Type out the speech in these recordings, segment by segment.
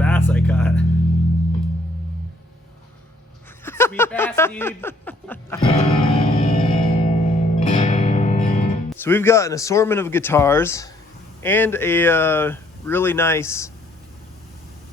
bass I caught. Sweet bass, dude. So we've got an assortment of guitars and a really nice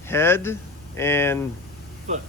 head and Foot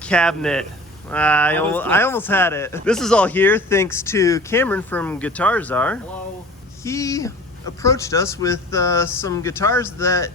cabinet. I almost had it. This is all here thanks to Cameron from Guitar Czar. Hello. He approached us with some guitars that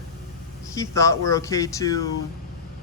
he thought were okay to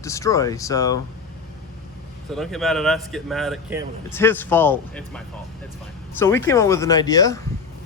destroy. So don't get mad at us, get mad at Cameron. It's his fault. It's my fault. It's fine. So we came up with an idea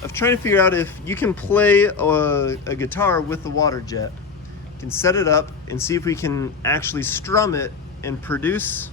of trying to figure out if you can play a guitar with the Waterjet. You can set it up and see if we can actually strum it and produce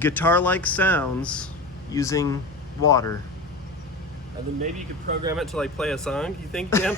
guitar-like sounds using water. And then maybe you could program it to like play a song, you think, Dan?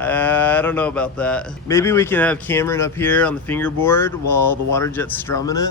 I don't know about that. Maybe we can have Cameron up here on the fingerboard while the Waterjet's strumming it.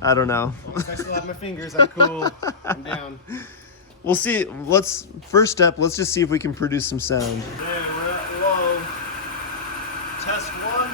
I don't know. I still have my fingers, I'm cool. I'm down. We'll see. First step, let's just see if we can produce some sound. Okay, we're at low. Test one.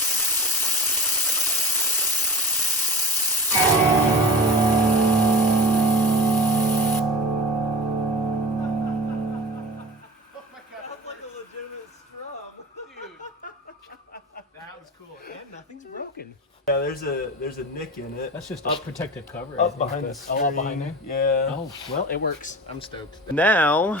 That was cool. And nothing's broken. Yeah, there's a nick in it. That's just a protective cover. Up behind the Oh, up behind there? Yeah. Oh, well, it works. I'm stoked. Now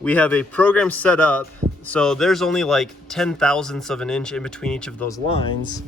we have a program set up, so there's only like 10,000ths of an inch in between each of those lines.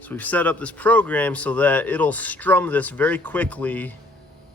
So we've set up this program so that it'll strum this very quickly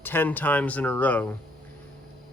10 times in a row.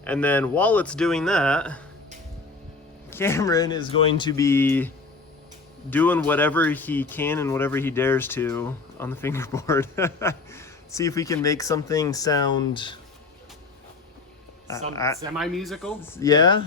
And then while it's doing that, Cameron is going to be doing whatever he can and whatever he dares to on the fingerboard. See if we can make something sound semi-musical? Yeah,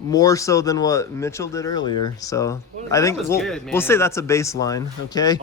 more so than what Mitchell did earlier. So Well, I think that was we'll, good, man. we'll say that's a baseline, okay?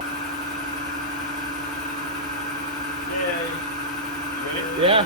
Yeah.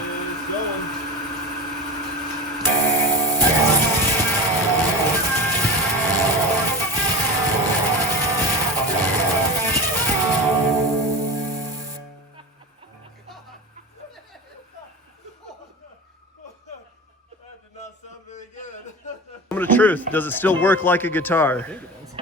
Moment of truth, does it still work like a guitar? I think it does.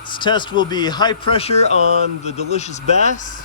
This test will be high pressure on the delicious bass.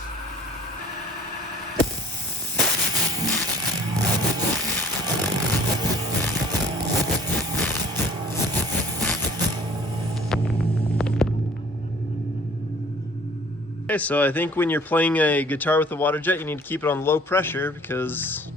Okay, so I think when you're playing a guitar with the Waterjet, you need to keep it on low pressure because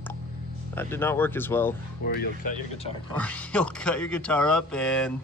that did not work as well. Or you'll cut your guitar. Or you'll cut your guitar up, and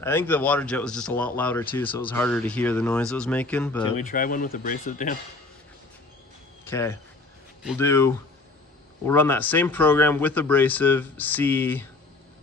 I think the Waterjet was just a lot louder too, so it was harder to hear the noise it was making. But Can we try one with abrasive, Dan? okay, we'll run that same program with abrasive. See,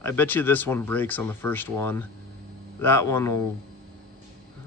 I bet you this one breaks on the first one. That one will.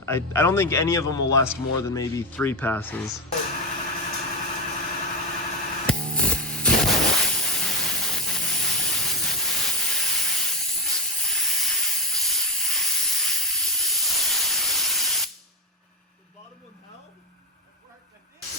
I don't think any of them will last more than maybe 3 passes.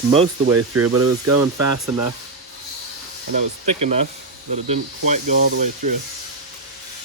Most of the way through, but it was going fast enough, and it was thick enough that it didn't quite go all the way through.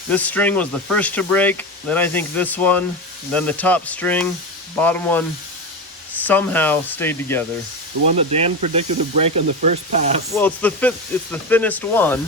This string was the first to break, then I think this one, then the top string, bottom one somehow stayed together. The one that Dan predicted would break on the first pass. Well, it's the thinnest one,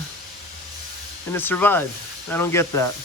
and it survived. I don't get that.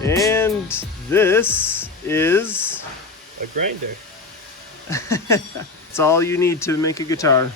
And this this is A grinder. it's all you need to make a guitar.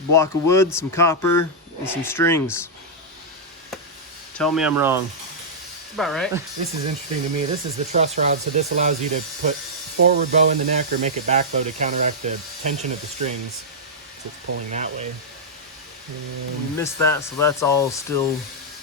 Block of wood, some copper, and some strings. Tell me I'm wrong. That's about right. This is interesting to me. This is the truss rod, so this allows you to put forward bow in the neck or make it back bow to counteract the tension of the strings. So it's pulling that way. We missed that, so that's all still,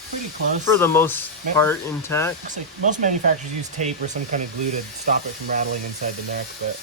Pretty close. for the most part, intact. Looks like most manufacturers use tape or some kind of glue to stop it from rattling inside the neck, but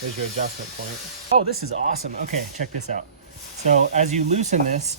there's your adjustment point. Oh, this is awesome. Okay, check this out. So as you loosen this,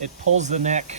it pulls the neck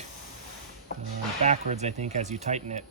backwards, I think, as you tighten it.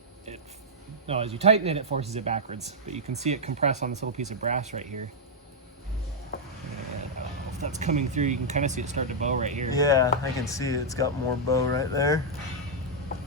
As you tighten it, it forces it backwards. But you can see it compress on this little piece of brass right here. I don't know if that's coming through. You can kind of see it start to bow right here. Yeah, I can see it. It's got more bow right there.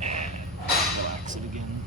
Relax it again.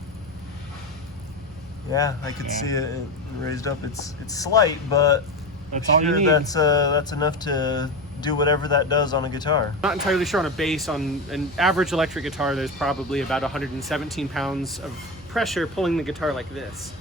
Yeah, I can see it raised up. It's slight, but That's all you need. that's enough to do whatever that does on a guitar. Not entirely sure on a bass. On an average electric guitar, there's probably about 117 pounds of pressure pulling the guitar like this.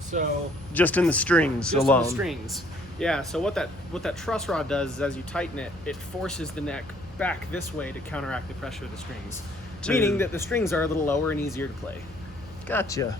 So Just in the strings just alone. on the strings. Yeah, so what that truss rod does is as you tighten it, it forces the neck back this way to counteract the pressure of the strings. Meaning that the strings are a little lower and easier to play. Gotcha.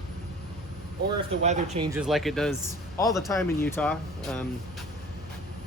Or if the weather changes like it does all the time in Utah,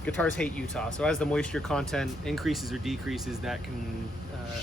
guitars hate Utah. So as the moisture content increases or decreases, that can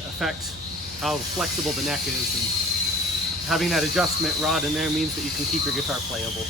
affect how flexible the neck is. And having that adjustment rod in there means that you can keep your guitar playable.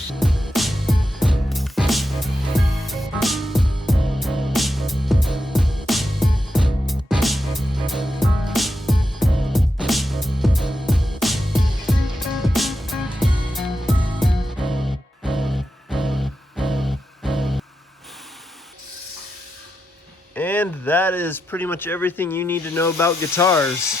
And that is pretty much everything you need to know about guitars.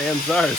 And Czars.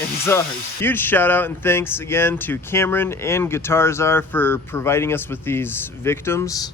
And Czars. Huge shout out and thanks again to Cameron and Guitar Czar for providing us with these victims.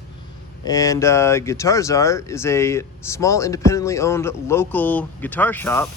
And Guitar Czar is a small independently owned local guitar shop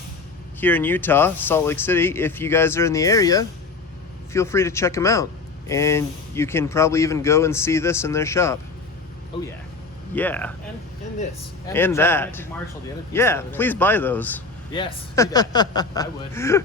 here in Utah, Salt Lake City. If you guys are in the area, feel free to check them out. And you can probably even go and see this in their shop. Oh yeah. Yeah. And this. And the that. gigantic Marshall, the other piece Yeah, over there. please buy those. Yes, do that. I would.